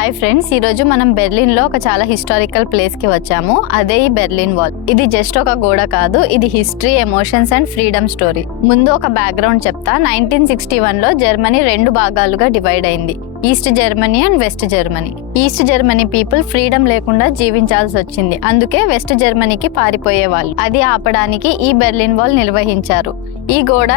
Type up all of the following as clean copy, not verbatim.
Hi friends, ఈరోజు మనం బెర్లిన్లో ఒక చాలా హిస్టారికల్ ప్లేస్కి వచ్చాము. అదే ఈ బెర్లిన్ వాల్. ఇది జస్ట్ ఒక గోడ కాదు, ఇది history, emotions and freedom story. ముందు ఒక బ్యాక్గ్రౌండ్ చెప్తా. 1961లో జర్మనీ 2 భాగాలుగా డివైడ్ అయింది. East Germany and west Germany. East Germany people freedom లేకుండా జీవించాల్సి వచ్చింది. అందుకే వెస్ట్ జర్మనీకి పారిపోయేవాళ్ళు. అది ఆపడానికి ఈ బెర్లిన్ వాల్ నిర్వహించారు. ఈ గోడ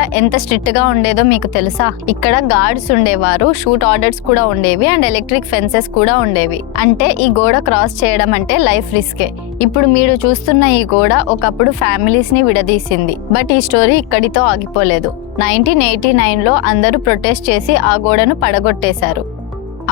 ఎంత స్ట్రిక్ట్ గా ఉండేదో మీకు తెలుసా? ఇక్కడ గార్డ్స్ ఉండేవారు, షూట్ ఆర్డర్స్ కూడా ఉండేవి అండ్ ఎలక్ట్రిక్ ఫెన్సెస్ కూడా ఉండేవి. అంటే ఈ గోడ క్రాస్ చేయడం అంటే లైఫ్ రిస్కే. ఇప్పుడు మీరు చూస్తున్న ఈ గోడ ఒకప్పుడు ఫ్యామిలీస్ ని విడదీసింది. బట్ ఈ స్టోరీ ఇక్కడితో ఆగిపోలేదు. 1989లో అందరూ ప్రొటెస్ట్ చేసి ఆ గోడను పడగొట్టేశారు.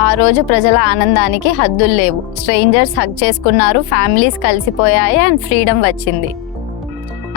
ఆ రోజు ప్రజల ఆనందానికి హద్దులు లేవు. స్ట్రేంజర్స్ హగ్ చేసుకున్నారు, ఫ్యామిలీస్ కలిసిపోయాయి అండ్ ఫ్రీడమ్ వచ్చింది.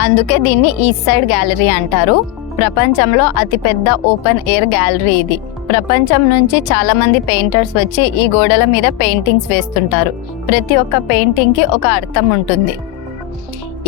అందుకే దీన్ని ఈస్ట్ సైడ్ గ్యాలరీ అంటారు. ప్రపంచంలో అతిపెద్ద ఓపెన్ ఎయిర్ గ్యాలరీ ఇది. ప్రపంచం నుంచి చాలా మంది పెయింటర్స్ వచ్చి ఈ గోడల మీద పెయింటింగ్స్ వేస్తుంటారు. ప్రతి ఒక్క పెయింటింగ్ కి ఒక అర్థం ఉంటుంది.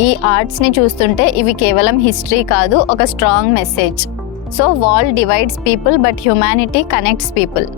ఈ ఆర్ట్స్ ని చూస్తుంటే ఇవి కేవలం హిస్టరీ కాదు, ఒక strong message. So wall divides people but humanity connects people.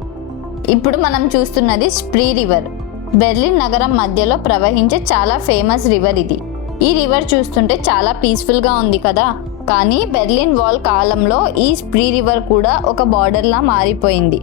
ఇప్పుడు మనం చూస్తున్నది స్ప్రీ రివర్. బెర్లిన్ నగరం మధ్యలో ప్రవహించే చాలా ఫేమస్ రివర్ ఇది. ఈ రివర్ చూస్తుంటే చాలా పీస్ఫుల్ గా ఉంది కదా, కానీ బెర్లిన్ వాల్ కాలంలో ఈ స్ప్రీ రివర్ కూడా ఒక బార్డర్ లా మారిపోయింది.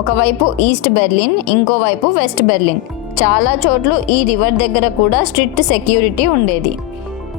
ఒకవైపు ఈస్ట్ బెర్లిన్, ఇంకోవైపు వెస్ట్ బెర్లిన్. చాలా చోట్ల ఈ రివర్ దగ్గర కూడా స్ట్రిక్ట్ సెక్యూరిటీ ఉండేది.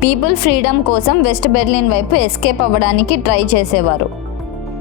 పీపుల్ ఫ్రీడమ్ కోసం వెస్ట్ బెర్లిన్ వైపు ఎస్కేప్ అవ్వడానికి ట్రై చేసేవారు.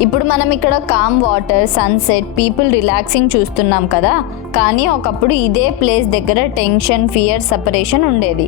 ఇప్పుడు మనం ఇక్కడ calm water, sunset, people relaxing చూస్తున్నాం కదా, కానీ ఒకప్పుడు ఇదే ప్లేస్ దగ్గర టెన్షన్, ఫియర్, సెపరేషన్ ఉండేది.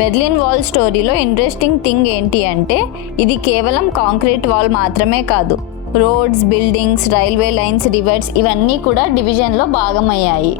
బెర్లిన్ వాల్ స్టోరీలో ఇంట్రెస్టింగ్ థింగ్ ఏంటి అంటే ఇది కేవలం కాంక్రీట్ వాల్ మాత్రమే కాదు. Roads, buildings, railway lines, rivers ఇవన్నీ కూడా డివిజన్లో భాగమయ్యాయి.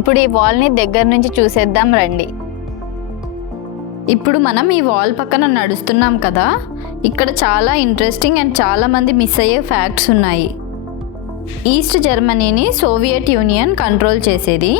ఇప్పుడు ఈ వాల్ని దగ్గర నుంచి చూసేద్దాం రండి. ఇప్పుడు మనం ఈ వాల్ పక్కన నడుస్తున్నాం కదా, ఇక్కడ చాలా ఇంట్రెస్టింగ్ అండ్ చాలా మంది మిస్ అయ్యే ఫ్యాక్ట్స్ ఉన్నాయి. ఈస్ట్ జర్మనీని సోవియట్ యూనియన్ కంట్రోల్ చేసేది.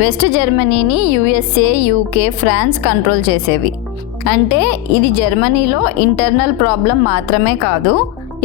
వెస్ట్ జర్మనీని యుఎస్ఏ, యూకే, ఫ్రాన్స్ కంట్రోల్ చేసేవి. అంటే ఇది జర్మనీలో ఇంటర్నల్ ప్రాబ్లం మాత్రమే కాదు,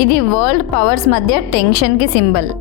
ఇది వరల్డ్ పవర్స్ మధ్య టెన్షన్కి సింబల్.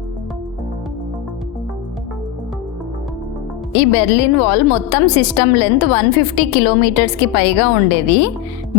ఈ బెర్లిన్ వాల్ మొత్తం సిస్టమ్ లెంత్ 150 కిలోమీటర్స్కి పైగా ఉండేది.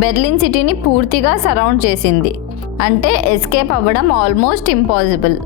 బెర్లిన్ సిటీని పూర్తిగా సరౌండ్ చేసింది. అంటే ఎస్కేప్ అవ్వడం ఆల్మోస్ట్ ఇంపాసిబుల్.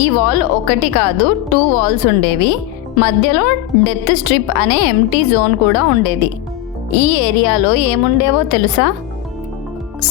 ఈ వాల్ ఒకటి కాదు, 2 వాల్స్ ఉండేవి. మధ్యలో డెత్ స్ట్రిప్ అనే ఎంటీ జోన్ కూడా ఉండేది. ఈ ఏరియాలో ఏముండేవో తెలుసా?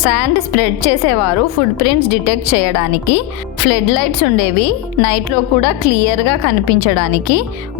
శాండ్ స్ప్రెడ్ చేసేవారు ఫుట్ ప్రింట్స్ డిటెక్ట్ చేయడానికి. ఫ్లడ్ లైట్స్ ఉండేవి, నైట్లో కూడా క్లియర్గా కనిపించడానికి.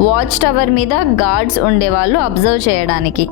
వాచ్ టవర్ మీద గార్డ్స్ ఉండేవాళ్ళు అబ్జర్వ్ చేయడానికి.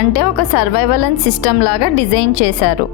అంటే ఒక సర్వైవలెన్స్ సిస్టమ్ లాగా డిజైన్ చేశారు.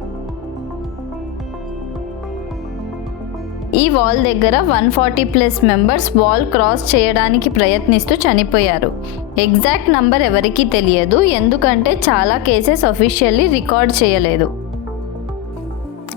ఈ వాల్ దగ్గర 140+ మెంబర్స్ వాల్ క్రాస్ చేయడానికి ప్రయత్నిస్తూ చనిపోయారు. ఎగ్జాక్ట్ నంబర్ ఎవరికీ తెలియదు, ఎందుకంటే చాలా కేసెస్ అఫీషియల్లీ రికార్డ్ చేయలేదు.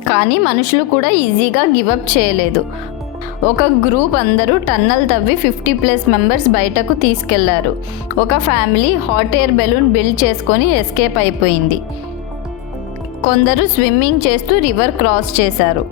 కానీ మనుషులు కూడా ఈజీగా గివప్ చేయలేదు. ఒక గ్రూప్ అందరూ టన్నల్ తవ్వి 50+ మెంబర్స్ బయటకు తీసుకెళ్లారు. ఒక family hot air balloon build చేసుకొని ఎస్కేప్ అయిపోయింది. కొందరు స్విమ్మింగ్ చేస్తూ రివర్ క్రాస్ చేశారు.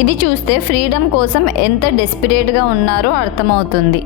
ఇది చూస్తే ఫ్రీడమ్ కోసం ఎంత డెస్పిరేట్గా ఉన్నారో అర్థమవుతుంది.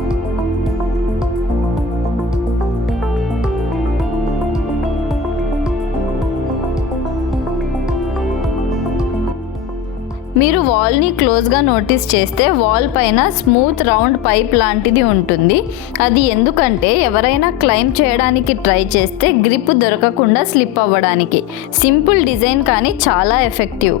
మీరు వాల్ని క్లోజ్గా నోటీస్ చేస్తే వాల్ పైన స్మూత్ రౌండ్ పైప్ లాంటిది ఉంటుంది. అది ఎందుకంటే ఎవరైనా క్లైంబ్ చేయడానికి ట్రై చేస్తే గ్రిప్ దొరకకుండా స్లిప్ అవ్వడానికి. సింపుల్ డిజైన్ కానీ చాలా ఎఫెక్టివ్.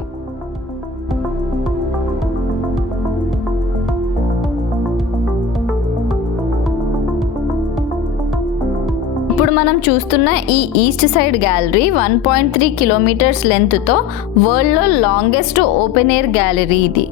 ఇప్పుడు మనం చూస్తున్న ఈ ఈస్ట్ సైడ్ గ్యాలరీ 1.3 కిలోమీటర్స్ లెంత్తో వరల్డ్లో లాంగెస్ట్ ఓపెన్ ఎయిర్ గ్యాలరీ ఇది.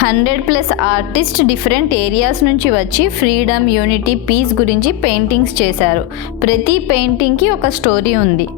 100+ ఆర్టిస్ట్ డిఫరెంట్ ఏరియాస్ నుంచి వచ్చి ఫ్రీడమ్, యూనిటీ, పీస్ గురించి పెయింటింగ్స్ చేశారు. ప్రతి పెయింటింగ్కి ఒక స్టోరీ ఉంది.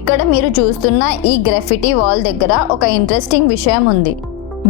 ఇక్కడ మీరు చూస్తున్న ఈ గ్రాఫిటీ వాల్ దగ్గర ఒక ఇంట్రెస్టింగ్ విషయం ఉంది.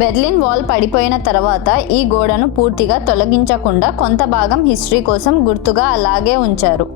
బెర్లిన్ వాల్ పడిపోయిన తర్వాత ఈ గోడను పూర్తిగా తొలగించకుండా కొంత భాగం హిస్టరీ కోసం గుర్తుగా అలాగే ఉంచారు.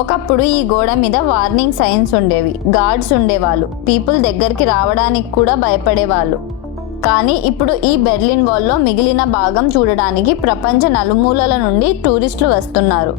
ఒకప్పుడు ఈ గోడ మీద వార్నింగ్ సైన్స్ ఉండేవి, గార్డ్స్ ఉండేవాళ్ళు, పీపుల్ దగ్గరికి రావడానికి కూడా భయపడేవాళ్ళు. కానీ ఇప్పుడు ఈ బెర్లిన్ వాల్లో మిగిలిన భాగం చూడడానికి ప్రపంచ నలుమూలల నుండి టూరిస్టులు వస్తున్నారు.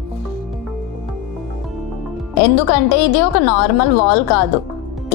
ఎందుకంటే ఇది ఒక నార్మల్ వాల్ కాదు,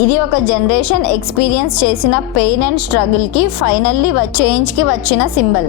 ఇది ఒక జనరేషన్ ఎక్స్పీరియన్స్ చేసిన పెయిన్ అండ్ స్ట్రగుల్కి ఫైనల్లీ చేంజ్కి వచ్చిన సింబల్.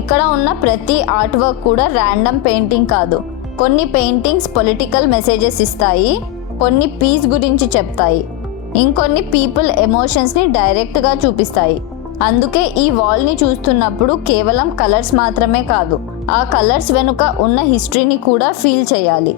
ఇక్కడ ఉన్న ప్రతి ఆర్ట్ వర్క్ కూడా ర్యాండమ్ పెయింటింగ్ కాదు. కొన్ని పెయింటింగ్స్ పొలిటికల్ మెసేజెస్ ఇస్తాయి, కొన్ని పీస్ గురించి చెప్తాయి, ఇంకొన్ని పీపుల్ ఎమోషన్స్ని డైరెక్ట్గా చూపిస్తాయి. అందుకే ఈ వాల్ని చూస్తున్నప్పుడు కేవలం కలర్స్ మాత్రమే కాదు, ఆ కలర్స్ వెనుక ఉన్న హిస్టరీని కూడా ఫీల్ చేయాలి.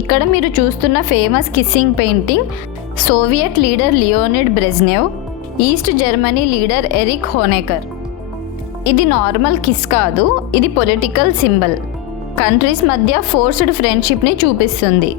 ఇక్కడ మీరు చూస్తున్న famous kissing painting Soviet leader Leonid Brezhnev, East Germany leader Erich Honecker. ఇది నార్మల్ కిస్ కాదు, ఇది పొలిటికల్ సింబల్. కంట్రీస్ మధ్య ఫోర్స్డ్ ఫ్రెండ్షిప్ని చూపిస్తుంది.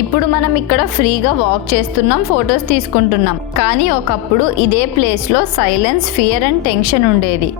ఇప్పుడు మనం ఇక్కడ ఫ్రీగా వాక్ చేస్తున్నాం, ఫొటోస్ తీసుకుంటున్నాం. కానీ ఒకప్పుడు ఇదే ప్లేస్లో సైలెన్స్, ఫియర్ అండ్ టెన్షన్ ఉండేది.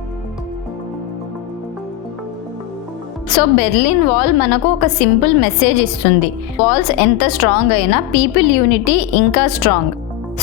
సో బెర్లిన్ వాల్ మనకు ఒక సింపుల్ మెసేజ్ ఇస్తుంది. వాల్స్ ఎంత స్ట్రాంగ్ అయినా పీపుల్ యూనిటీ ఇంకా స్ట్రాంగ్.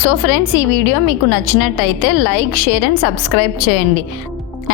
సో ఫ్రెండ్స్, ఈ వీడియో మీకు నచ్చినట్టయితే లైక్, షేర్ అండ్ సబ్స్క్రైబ్ చేయండి.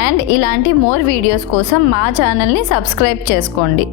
అండ్ ఇలాంటి మోర్ వీడియోస్ కోసం మా ఛానల్ని సబ్స్క్రైబ్ చేసుకోండి.